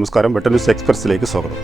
നമസ്കാരം, വെട്ടൻ ന്യൂസ് എക്സ്പ്രസിലേക്ക് സ്വാഗതം.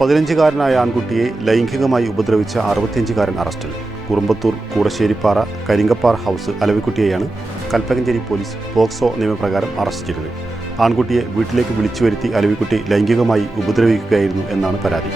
15-കാരനായ ആൺകുട്ടിയെ ലൈംഗികമായി ഉപദ്രവിച്ച 65-കാരൻ അറസ്റ്റിൽ. കുറുമ്പത്തൂർ കൂടശ്ശേരിപ്പാറ കരിങ്കപ്പാറ ഹൗസ് അലവിക്കുട്ടിയെയാണ് കൽപ്പകഞ്ചേരി പോലീസ് പോക്സോ നിയമപ്രകാരം അറസ്റ്റ് ചെയ്തത്. ആൺകുട്ടിയെ വീട്ടിലേക്ക് വിളിച്ചു വരുത്തി അലവിക്കുട്ടി ലൈംഗികമായി ഉപദ്രവിക്കുകയായിരുന്നു എന്നാണ് പരാതി.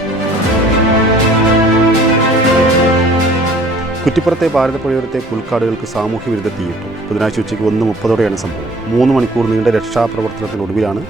കുറ്റിപ്പുറത്തെ ഭാരതപ്പുഴയോരത്തെ പുൽക്കാടുകൾക്ക് സാമൂഹ്യവിരുദ്ധ തീയിട്ടു. ബുധനാഴ്ച ഉച്ചയ്ക്ക് 1:30 സംഭവം. 3 മണിക്കൂർ നീണ്ട രക്ഷാപ്രവർത്തനത്തിനൊടുവിലാണ്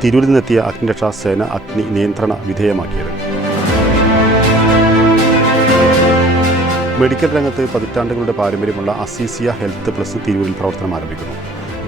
തിരൂരിൽ നിന്നെത്തിയ അഗ്നിരക്ഷാസേന അഗ്നി നിയന്ത്രണ വിധേയമാക്കിയത്. മെഡിക്കൽ രംഗത്ത് പതിറ്റാണ്ടുകളുടെ പാരമ്പര്യമുള്ള അസീസിയ ഹെൽത്ത് പ്ലസ് തിരൂരിൽ പ്രവർത്തനം ആരംഭിക്കുന്നു.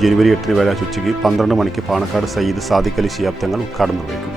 ജനുവരി 8 വ്യാഴാഴ്ച ഉച്ചയ്ക്ക് 12 മണിക്ക് പാണക്കാട് സയ്യിദ് സാദിഖ് അലി ശിഹാബ് തങ്ങൾ ഉദ്ഘാടനം നിർവഹിക്കും.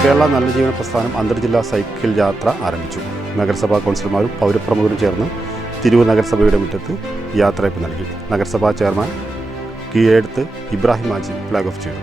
കേരള നല്ല ജീവന പ്രസ്ഥാനം അന്തർജില്ലാ സൈക്കിൾ യാത്ര ആരംഭിച്ചു. നഗരസഭാ കൗൺസിലർമാരും പൗരപ്രമുഖരും ചേർന്ന് തിരൂർ നഗരസഭയുടെ മുറ്റത്ത് യാത്രയപ്പ് നൽകി. നഗരസഭാ ചെയർമാൻ കീഴെടുത്ത് ഇബ്രാഹിം ഹാജി ഫ്ലാഗ് ഓഫ് ചെയ്തു.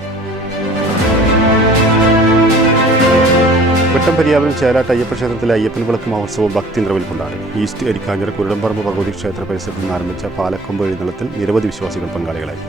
വെട്ടംപര്യാവനം ചേലാട്ട് അയ്യപ്പ ക്ഷേത്രത്തിലെ അയ്യപ്പൻ വിളക്ക് മഹോത്സവം ഭക്തി നിറവിൽ കൊണ്ടാടി. ഈസ്റ്റ് അരിക്കാഞ്ചിറ കുരുടംപറമ്പ് ഭഗവതി ക്ഷേത്ര പരിസരത്ത് നിന്ന് ആരംഭിച്ച പാലക്കൊമ്പ് എഴുന്നള്ളത്തിൽ നിരവധി വിശ്വാസികൾ പങ്കാളികളായി.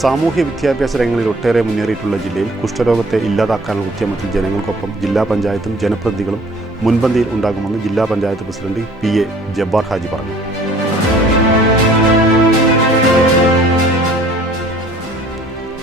സാമൂഹ്യ വിദ്യാഭ്യാസ രംഗങ്ങളിൽ ഒട്ടേറെ മുന്നേറിയിട്ടുള്ള ജില്ലയിൽ കുഷ്ഠരോഗത്തെ ഇല്ലാതാക്കാനുള്ള ഉദ്യമത്തിൽ ജനങ്ങൾക്കൊപ്പം ജില്ലാ പഞ്ചായത്തും ജനപ്രതിനിധികളും മുൻപന്തിയിൽ ഉണ്ടാകുമെന്ന് ജില്ലാ പഞ്ചായത്ത് പ്രസിഡന്റ് PA ജബ്ബാർ ഹാജി പറഞ്ഞു.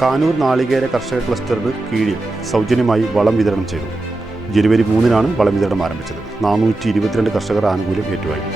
കാനൂർ നാളികേര കർഷക ക്ലസ്റ്ററിന് കീഴിൽ സൗജന്യമായി വളം വിതരണം ചെയ്തു. ജനുവരി 3 വളം വിതരണം ആരംഭിച്ചത്. 422 കർഷകർ ആനുകൂല്യം ഏറ്റുവാങ്ങി.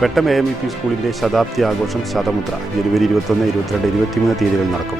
വെട്ടം AMEP സ്കൂളിൻ്റെ ശതാബ്ദി ആഘോഷം ശതമുദ്ര ജനുവരി 21, 22, 23 തീയതികളിൽ നടക്കും.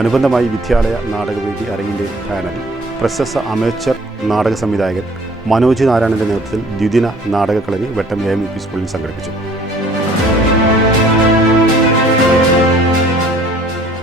അനുബന്ധമായി വിദ്യാലയ നാടകവേദി അരങ്ങിൻ്റെ പാനലിൽ പ്രശസ്ത അമേച്ചർ നാടക സംവിധായകൻ മനോജ് നാരായണൻ്റെ നേതൃത്വത്തിൽ ദ്വിദിന നാടകക്കളരി വെട്ടം AMEP സ്കൂളിൽ സംഘടിപ്പിച്ചു.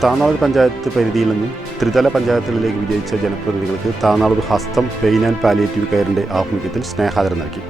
താനാളൂർ പഞ്ചായത്ത് പരിധിയിൽ നിന്നും ത്രിതല പഞ്ചായത്തുകളിലേക്ക് വിജയിച്ച ജനപ്രതിനിധികൾക്ക് Thanalur Hastham pain and palliative കെയറിൻ്റെ ആഭിമുഖ്യത്തിൽ സ്നേഹാദരം നൽകി.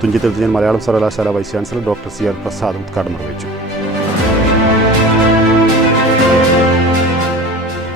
തുഞ്ചത്ത് എഴുത്തച്ഛൻ മലയാളം സർവകലാശാല vice chancellor doctor CR Prasad ഉദ്ഘാടനം നിർവഹിച്ചു.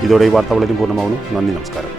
ഇതോടെ ഈ വാർത്ത വളരെ പൂർണ്ണമാവുന്നു. നന്ദി, നമസ്കാരം.